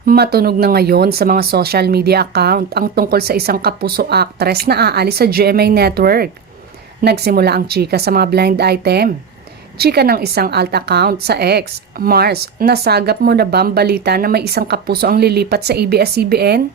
Matunog na ngayon sa mga social media account ang tungkol sa isang kapuso actress na aalis sa GMA Network. Nagsimula ang chika sa mga blind item. Chika ng isang alt account sa X, Mars, nasagap mo na ba ang balita na may isang kapuso ang lilipat sa ABS-CBN?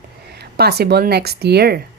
Possible next year.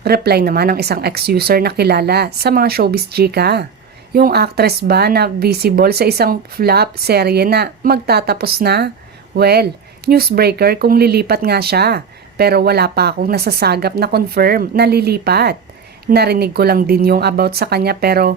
Reply naman ng isang ex-user na kilala sa mga showbiz chika. Yung actress ba na visible sa isang flop serye na magtatapos na? Well, newsbreaker kung lilipat nga siya, pero wala pa akong nasasagap na confirm na lilipat. Narinig ko lang din yung about sa kanya pero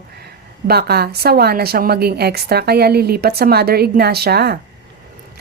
baka sawa na siyang maging extra kaya lilipat sa Mother Ignacia.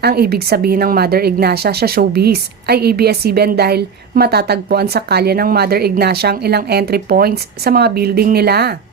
Ang ibig sabihin ng Mother Ignacia sa showbiz ay ABS-CBN dahil matatagpuan sa kalye ng Mother Ignacia ang ilang entry points sa mga building nila.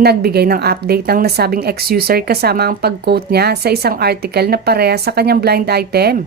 Nagbigay ng update ang nasabing ex-user kasama ang pag-quote niya sa isang article na pareha sa kanyang blind item.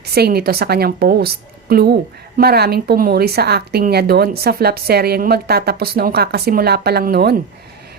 Say nito sa kanyang post, clue, maraming pumuri sa acting niya doon sa flop seryeng magtatapos noong kakasimula pa lang noon.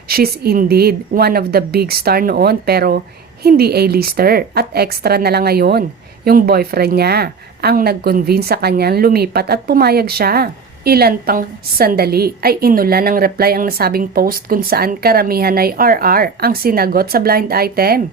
She's indeed one of the big star noon pero hindi A-lister at extra na lang ngayon. Yung boyfriend niya ang nag-convince sa kanyang lumipat at pumayag siya. Ilan pang sandali ay inulan ng reply ang nasabing post kung saan karamihan ay RR ang sinagot sa blind item.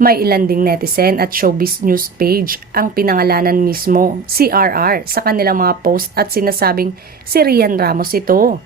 May ilan ding netizen at showbiz news page ang pinangalanan mismo si RR sa kanilang mga post at sinasabing si Rian Ramos ito.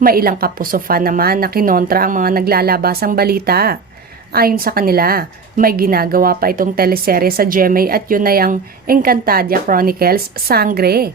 May ilang kapuso fan naman na kinontra ang mga naglalabasang balita. Ayon sa kanila, may ginagawa pa itong teleserye sa GMA at yun ay ang Encantadia Chronicles Sangre.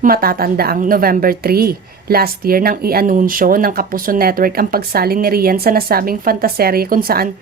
Matatanda ang November 3. Last year nang i-anunsyo ng Kapuso Network ang pagsalin ni Rian sa nasabing fantaserye kung saan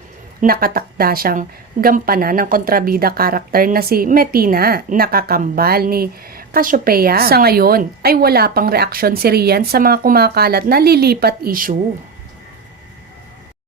nakatakda siyang gampanan ng kontrabida karakter na si Metina, nakakambal ni Cassiopeia. Sa ngayon ay wala pang reaksyon si Rian sa mga kumakalat na lilipat issue.